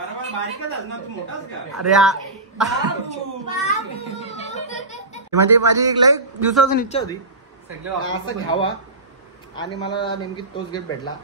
अरे म्हणजे माझी एक लई दिवसापासून इच्छा होती असं घ्यावा आणि मला नेमकी तोच गिफ्ट भेटला.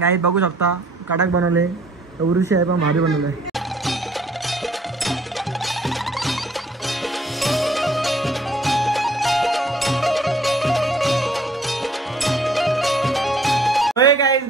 काही बघू शकता कडक बनवले, एवढीशी आहे पण भारी बनवलंय.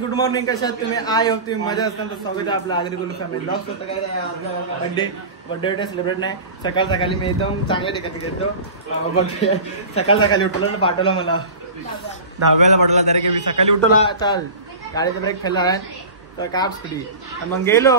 गुड मॉर्निंग, कशा आहात तुम्ही? आय होप तुम्ही मजा असताना. तर स्वागत आहे आपल्या आगरी गुलू फॅमिली ब्लॉग्स. होतं काय बर्थडे सेलिब्रेट नाही. सकाळी मी एकदम चांगल्या ठिकाणी घेतो. सकाळी उठवलं पाठवलं मला 10व्याला पाठवला. तरी मी सकाळी उठवला, चाल गाडीचा ब्रेक फेल आहे तर काप्स फ्री. मग गेलो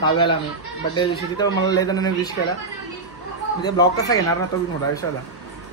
10व्याला मी बर्थडे दिवशी. तिथं मला लय जणांनी विश केला. म्हणजे ब्लॉग कसा घेणार ना तो मोठा विषयाला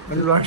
म्हणजे ब्लॉग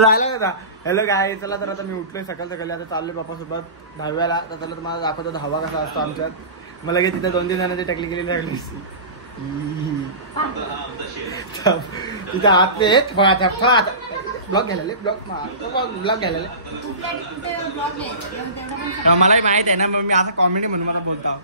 जायला होता. हॅलो काय, चला तर आता मी उठलोय सकाळी. आता चाललोय पप्पासोबत 10व्याला. तर त्याला तुम्हाला दाखवतो 10वा कसा असतो आमच्यात. मला काही तिथे 2-3 जणांची टकली केलेली लागली तिथे आतले ब्लॉग घ्यायला ब्लॉग घ्यायला मलाही माहित आहे ना. मग मी असं कॉमेडी म्हणून मला बोलता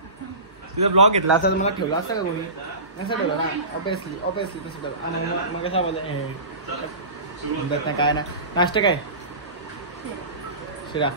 तिथं ब्लॉग घेतला असं मला ठेवला असतं का कोणी? असं ठेवलं ना. ऑब्विसली तसं ठेवलं. आणि मग कसा बोलत नाही काय ना. नाश्ता काय शिरा.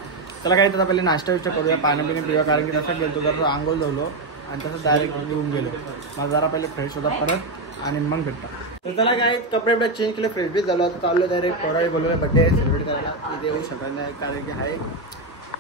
त्याला काय तर पहिले नाश्ता विचार करूया, पाणी पिऊया. कारण की तसं गेलो तर आंघोळ धुवलो आणि तसं डायरेक्ट घेऊन गेलो. मला जरा पहिले फ्रेश होता परत आणि मग भेटता. तर त्याला काय कपडे चेंज केले, फ्रेश बी झालं. तर चाललो डायरेक्ट पोराळी बोलवलं बड्डे सेलिब्रेट करायला. तिथे येऊ शकत नाही कारण की आहे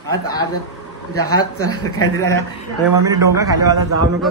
आज म्हणजे हात काय दिला. मम्मीने डोकं खाले मला, जाऊ नको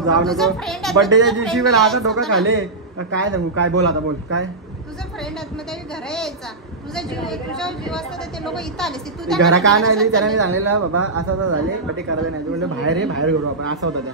बड्डेच्या दिवशी पण आता डोकं खाले. काय सांगू, काय बोल आता बोल. काय तुझा फ्रेंड आहेत मग त्याच्या घरा यायचा. तुझा जीव असतं तर ते लोक इथं आले. घरा काय नाही त्याने सांगलेला बाबा असं तर झाले बड्डे करायला नाही. म्हणजे बाहेर करू आपण असं होतं त्या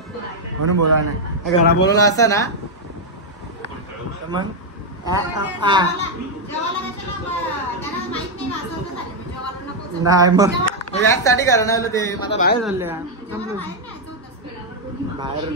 म्हणून बोला नाही. घरा बोलवलं असं ना मग नाही मग याचसाठी करणार ते मला बाहेर झाले बाहेर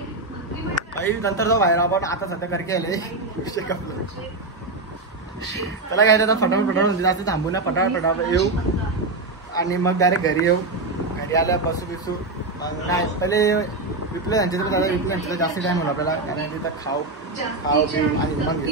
काही नंतर जाऊ बाहेर. आपण आता सध्या करके आले त्याला काय आता फटाफट जास्त थांबू ना. फटाफट येऊ आणि मग डायरेक्ट घरी येऊ. घरी आल्या बसू नाही पहिले विकलं यांच्या दादा विकलं यांच्या जास्त टाइम होला आपल्याला. कारण तिथं खाऊ पिऊ आणि मग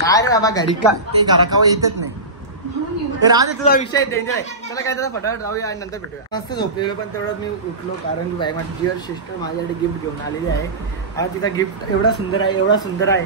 नाही रे बाबा घरी का ते घरा का येतच नाही. तर आज तुझा विषय डेंजर आहे. त्याला काय त्याला फटाफट जाऊया आणि नंतर भेटूया. मस्त झोपलेलो पण तेवढं मी उठलो कारण की बाई माझी डिअर सिस्टर माझ्याकडे गिफ्ट घेऊन आलेली आहे. आणि तिचा गिफ्ट एवढा सुंदर आहे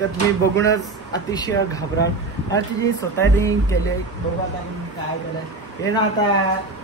का तुम्ही बघूनच अतिशय घाबराल. आणि तिची स्वतःने केले बघू आता काय केलंय हे ना. आता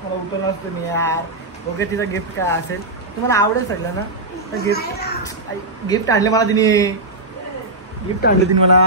मला उठवलं असतं मी यार. ओके तिचा गिफ्ट काय असेल तुम्हाला आवडेल सगळं ना. तर गिफ्ट आणले मला तिने. मला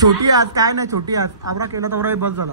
छोटी आज काय नाही छोटी आज आवरा केला तेवढा बस झाला.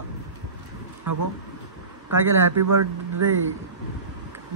हो काय केलं हॅपी बर्थडे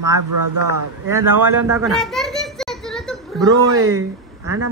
माय ब्रदर. हे नाव आल्यावर दाखव ना ब्रो है ना.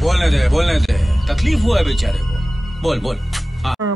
बोलने दे तकलीफ हुआ है बेचारे को. बोल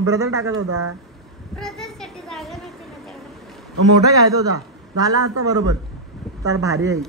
ब्रदर टाकत होता. मोठा घ्यायचा होता झाला असता बरोबर. तर भारी आहे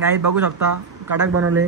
काही बघू शकता कडक बनवले,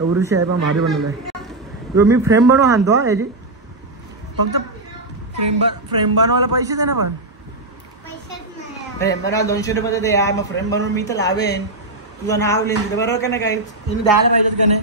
एवढीशी आहे पण भारी बनवलंय. मी फ्रेम बनवून आणतो याची. फक्त फ्रेम बनवायला पैसे दे ना. पण फ्रेम बनवायला 200 रुपये दे यार. मग फ्रेम बनवून मी तर लावेन. तुझं नाव लिहिन तिथे बरोबर का नाही. काही तुम्ही द्यायला पाहिजेत का नाही.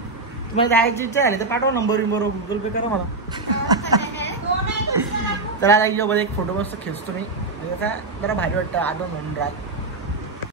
तुम्हाला द्यायची इच्छा झाली तर पाठवा नंबर गुगल पे करा मला. तर आता याच्यामध्ये एक फोटो मस्त खेचतो मी. जरा भारी वाटतं आठवण म्हणून राहत.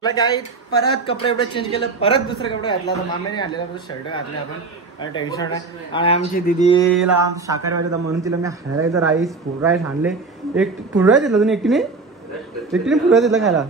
तुला काय परत कपडे एवढे चेंज केलं. परत दुसरे कपडे घातला. तर मामेने आणलेला शर्ट घातले आपण आणि टी शर्ट आहे. आणि आमची दिदीला साखर पाहिजे होता म्हणून तिला मी हरायचं फूड राईस आणले. एक फूड राईस दिला तुम्ही एकटीने फूड राईस दिला खायला.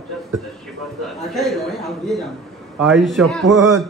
आई शपथ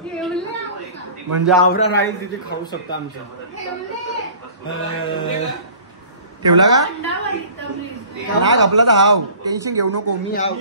म्हणजे आवरा राईस तिथे खाऊ शकता आमच्या. ठेवला का राग आपला तर हाव टेन्शन घेऊ नको. मी हाव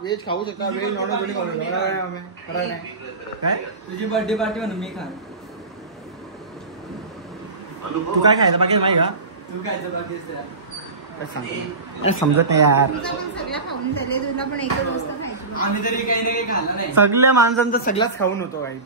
व्हेज खाऊ शकता. व्हेज नॉन व्हेज खाऊ शकता. काय तुझी बर्थडे पार्टी म्हणून मी खा. तू काय खायचं बाकी माहिती का? तू खायचं बाकी समजत नाही यार. आम्ही तरी काही नाही खाल्लं नाही. सगळ्या माणसांचा सगळाच खाऊन होतो काही.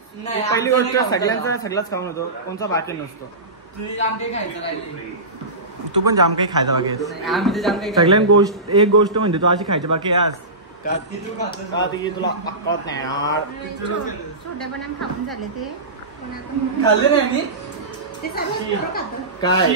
पहिली गोष्ट सगळ्यांचा सगळाच खाऊन होतो. कोणता बाकी नसतो. तुझी आमटे खायचं राहिली तू पण जाम काही खायचा बाकी आम्ही तर जाम काही सगळ्यां गोष्ट एक गोष्ट म्हणजे तू अशी खायची बाकी आज का ती तुला अक्कत नाही यार. छोट्यापणा खाऊन झाले ते पुण्यातून. खाल्ले नाही मी ते सर्व खरं खातो. काय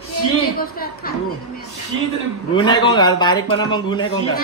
ते गोष्ट खात नाही तुम्ही आता. शी तरी गु नाही कोण घाल बारीकपणा मग गु नाही कोण घाल.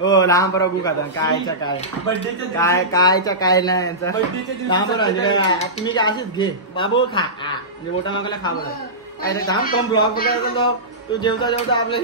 हो लहान बरोबर गु खाता कायच्या काय बर्थडेच्या काय कायच्या काय नाही यांचं. बर्थडेच्या लहान बरोबर काय तुम्ही काय असेच घे बाबू खा म्हणजे मोठा मागायला खा बरं. अरे थांब कम ब्लॉग बघायला जाऊ तू जेवता जेवता आपले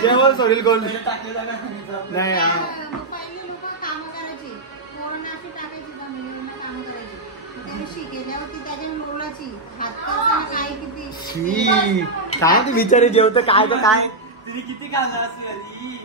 जेवण सोडील कोण टाकले जागा सांगितलं. नाही हा. मग पहिले लोक कामं करायची. पोरांना अशी टाकायची जमिनीवर कामं करायची. मग त्याने शिकेल्यावरती त्याच्या मुलाची हात करताना काय किती शी काय ती बिचारी जेवतं काय तर काय तिने किती खाल्लं असली आधी.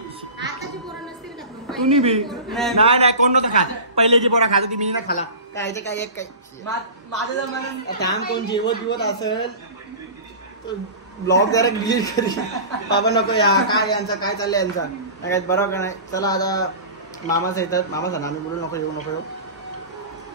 आताची पोरं नसतील का मग? तुम्ही बी नाही. नाही कोण नव्हतं खात पहिले जी पोरा खात होती मी नाही खाला काय ते काय एक काय माझ्या जमान्यात थांब कोण जेवत बिवत असेल ब्लॉग जरा क्लिअर करी बाबा नको या काय यांचा काय चाललंय यांचा काय बरोबर का नाही. चला आता मामाच येतात मामा सांगा आम्ही बोलू नको येऊ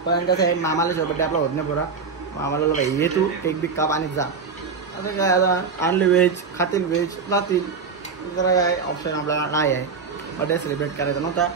पण कसं आहे मामाला बड्डे आपला होत नाही पुरा. मामाला भाई ये तू केक बिक काप आणि जा. असं काय आता आणले व्हेज खातील व्हेज जातील जरा काय ऑप्शन आपल्याला नाही आहे. बड्डे सेलिब्रेट करायचा नव्हता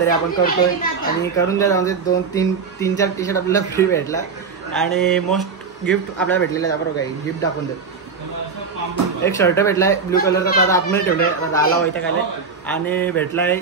तरी आपण करतोय आणि करून द्यायला म्हणजे 2-3-4 टी शर्ट आपल्याला फ्री भेटला आणि मोस्ट गिफ्ट आपल्याला भेटलेलं आहे. बरोबर काही गिफ्ट दाखवून दे. एक शर्ट भेटलाय ब्ल्यू कलरचा तो आता आतमध्ये ठेवलाय आता झाला व्हायचा काय आणि भेटलाय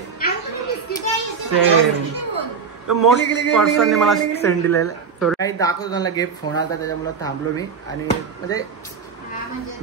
मोस्ट पर्सनने मला सेंड दिलेलं. काही दाखवतो त्यांना गिफ्ट फोन आला त्याच्यामुळे थांबलो मी आणि म्हणजे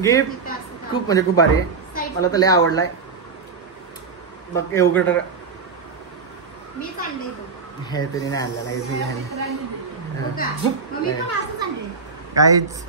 गिफ्ट खूप भारी आहे मला तर लय आवडलाय. बघ एवढं मी चाललंय हे तरी नाही आणलं तो. काहीच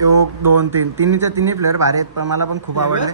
तो 2-3 तिन्ही फ्लेवर भारी आहेत पण मला पण खूप आवडले.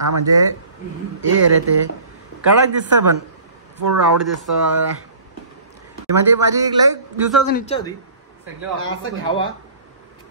हा म्हणजे ए रे ते कडक दिसतं पण फुल आवड दिसतं. म्हणजे माझी एक लय दिवसापासून इच्छा होती असं घ्यावा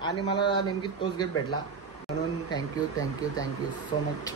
आणि मला नेमकी तोच गिफ्ट भेटला म्हणून थँक्यू सो मच.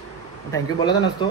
थँक्यू बोलायचा नसतो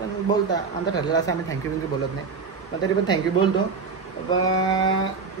पण बोलता आमचं ठरलेलं असं आम्ही थँक्यू बोलत नाही पण तरी पण थँक्यू बोलतो.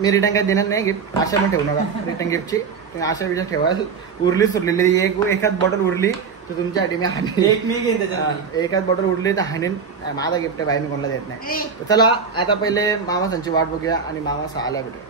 मी रिटर्न काही देणार नाही गिफ्ट आशा पण ठेवू नका रिटर्न गिफ्टची आशा विचार ठेवाल. उरली सुरलेली एखाद बॉटल उरली तर तुमच्यासाठी मी हाणेन. एक मी घेईन त्याच्यात. एखाद बॉटल उरली तर हाणेन. माझा गिफ्ट आहे बाहेर मी कोणाला देत नाही. चला आता पहिले मामा त्यांची वाट बघूया आणि मामा आल्या भेटूया.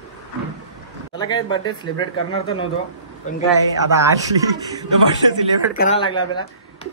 मला काय बर्थडे सेलिब्रेट करणार तर नव्हतो पण काय आता आजली बर्थडे सेलिब्रेट करायला लागला आपल्याला.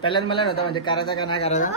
पहिल्याच मला नव्हता म्हणजे करायचा का नाही करायचा.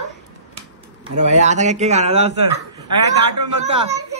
अरे भाई आता काय केक आणायचा असतं काय कार्टून बघता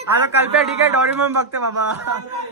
आता कल्प्या ठीक आहे डोरेमॉन बघते बाबा.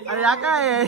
अरे या काय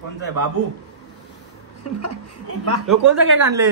कोणता आहे बाबू कोणता केक आणले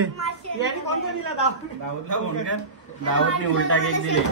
दाऊदने उलटा केक दिले.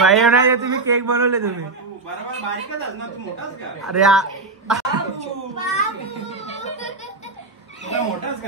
भाई नाही तुम्ही केक बनवले तुम्ही अरे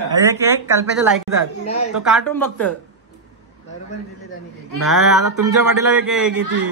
अरे केक कल्प्याच्या लायकीचा तो कार्टून बघत नाही आता तुमच्या पाठीला केक किती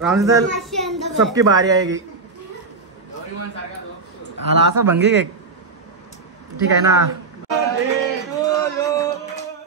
रामचल सबकी बारी आएगी हा ना असा भंगी केक ठीक आहे ना.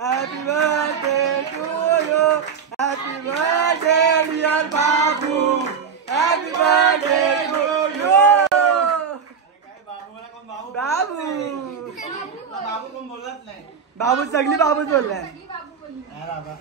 Happy birthday to you happy birthday dear Babu happy birthday to you. Babu सगळी बाबूच बोललाय बाबा.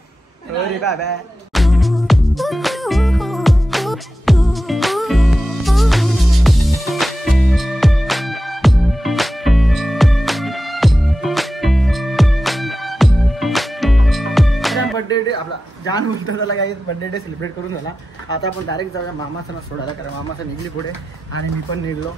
बर्थडे डे आपला जान बोलतो त्याला काही बर्थडे डे सेलिब्रेट करून झाला. आता आपण डायरेक्ट जाऊया मामासना सोडायला कारण मामासं निघली पुढे आणि मी पण निघलो.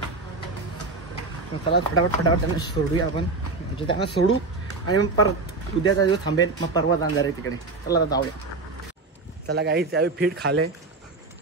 चला फटाफट त्यांना सोडूया आपण म्हणजे त्यांना सोडू आणि मग परत उद्याचा दिवस थांबेल मग परवा जाणार आहे तिकडे. चला आता जाऊया. चला काही त्यावेळी फीट खाले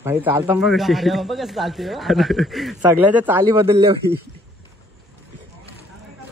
भाई चालता मग चालते सगळ्यांच्या चाली बदलल्या भाई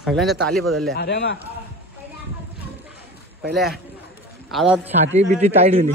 सगळ्यांच्या चाली बदलल्या. अरे मा पहिल्या आता छाती बिती टाईट झाली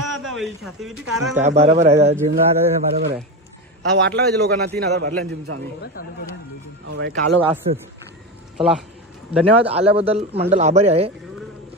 त्या बरोबर आहे जिमला बरोबर आहे. हा वाटला पाहिजे लोकांना 3000 भरल्या जिमचा आम्ही भाई कालो असंच. चला धन्यवाद आल्याबद्दल मंडळ आभारी आहे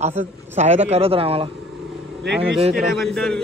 असं सहायता करत राहा आम्हाला.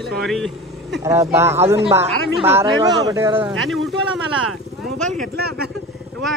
सॉरी अजून 12 वाजता बड्डे करायचा. आणि उठवला मला मोबाईल घेतला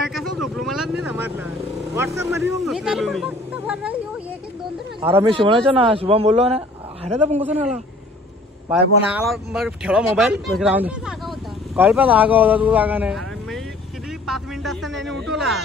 कसं झोपलो मला नाही समजलं. व्हॉट्सअप मध्ये येऊन मी झोपलेलो तरी मी. पण फक्त भरलं येऊ एक एक दोन दोन अरे मी शिवण्याचं ना शुभम बोललो ना हऱ्याचा पण कसं नाही आला बाय पण आला मग ठेवला मोबाईल राहून दे. जागा होता. कॉल पण जागा होता तू जागा नाही. आणि मी किती 5 मिनिटं असताना याने उठवला.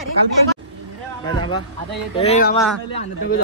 ए मामा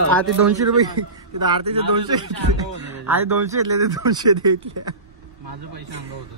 आता 200 रुपये तिथं आरतीचे 200 आधी 200 घेतले ते 200 दे इथले.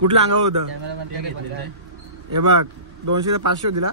कुठलं अंगावर होतं हे बघ 200 ते 500 दिला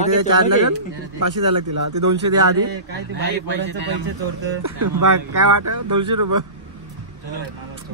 इथे 4 लागेल 500 झालं तिला ते 200 दे आधी बघ काय वाटत 200 रुपये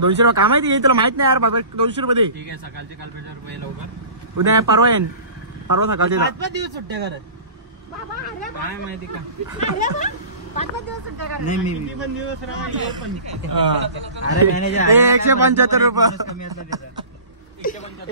200 रुपये काम आहे तुला माहित नाही यार बाबा 200 रुपये दे उद्या परवा येईन परवा सकाळची 5 दिवस सुट्ट्या करत बाबा अरे बा- काय माहिती का अरे बा, 5 दिवस सुट्ट्या करा. नाही मी किती पण दिवस राहा हे पण अरे मॅनेजर 175 रुपये कमी असला त्याचा.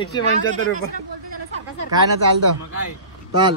175 रुपये कशाला बोलते त्याला सारखं सारखं? काय ना चालतं काय चल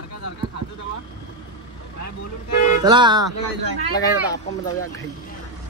काय बोलून काय चला आपण जाऊया घरी.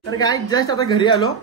तर काय जस्ट आता घरी आलो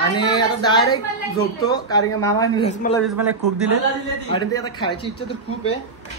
आणि आता डायरेक्ट झोपतो कारण की मामाने मला खूप दिले आणि ते आता खायची इच्छा तर खूप आहे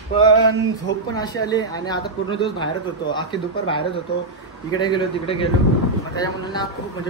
पण झोप पण अशी आली आणि आता पूर्ण दिवस बाहेरच होतो अख्खी दुपार बाहेरच होतो इकडे गेलो तिकडे गेलो मग त्याच्यामुळे ना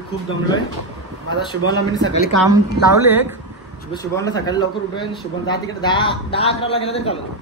खूप दमलोय. माझा शुभमला मी सकाळी काम लावले एक शुभमला सकाळी लवकर उठून आणि शुभम जा तिकडे 10-11 गेला तरी चालतो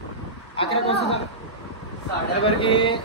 11 वाजता बरोबर की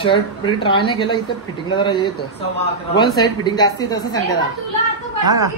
शर्ट ट्राय नाही केला इथं फिटिंगला जरा येतं 11:15 वन साइड फिटिंग जास्त येतं असं सांगतात. हा का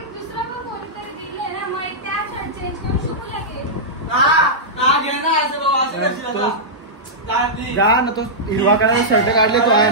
गा ना तो हिरवा कलरचा शर्ट काढले तो आहे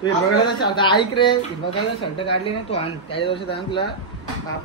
तो हिरवा कलरचा शर्ट ऐक रे हिरवा कलरचा शर्ट काढले ना तो आहे त्याच्या वर्षी त्यानं तुला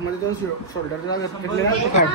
मध्ये तो शोल्डरला घेतलेला तो काढ.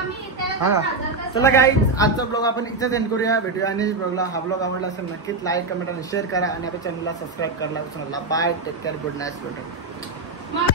हा का चला काय आजचा ब्लॉग आपण इथेच एंड करूया भेटूया आणि ब्लॉगला हा ब्लॉग आवडला असेल नक्कीच लाईक कमेंट आणि शेअर करा आणि आपल्या चॅनलला सबस्क्राईब करायला विसरू नका. Bye take care good night.